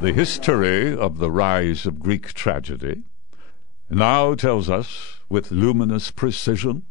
The history of the rise of Greek tragedy now tells us with luminous precision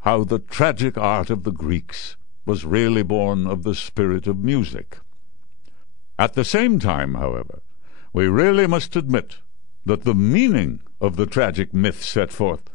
how the tragic art of the Greeks was really born of the spirit of music. At the same time, however, we really must admit that the meaning of the tragic myth set forth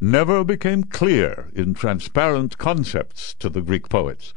never became clear in transparent concepts to the Greek poets,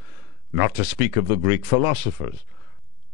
not to speak of the Greek philosophers.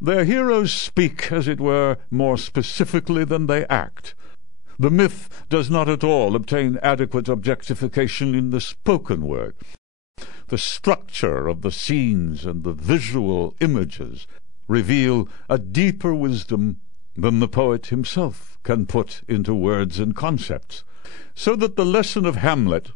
Their heroes speak, as it were, more specifically than they act. The myth does not at all obtain adequate objectification in the spoken word. The structure of the scenes and the visual images reveal a deeper wisdom than the poet himself can put into words and concepts, so that the lesson of Hamlet,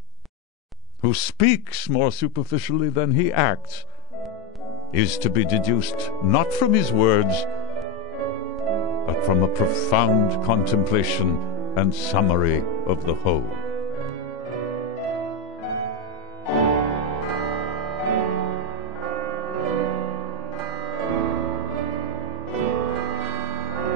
who speaks more superficially than he acts, is to be deduced not from his words, but from a profound contemplation and summary of the whole.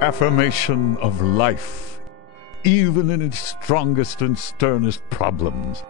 Affirmation of life, even in its strongest and sternest problems,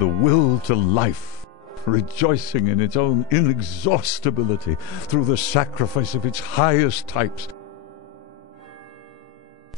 the will to life, rejoicing in its own inexhaustibility through the sacrifice of its highest types.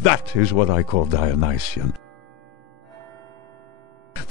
That is what I call Dionysian.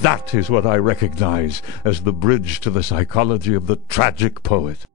That is what I recognize as the bridge to the psychology of the tragic poet.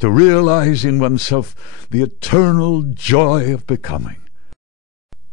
To realize in oneself the eternal joy of becoming,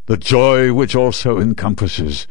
the joy which also encompasses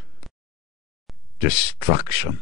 destruction.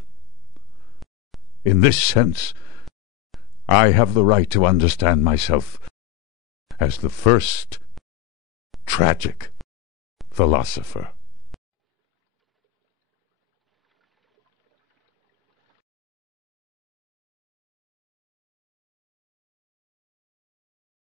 In this sense, I have the right to understand myself as the first tragic philosopher.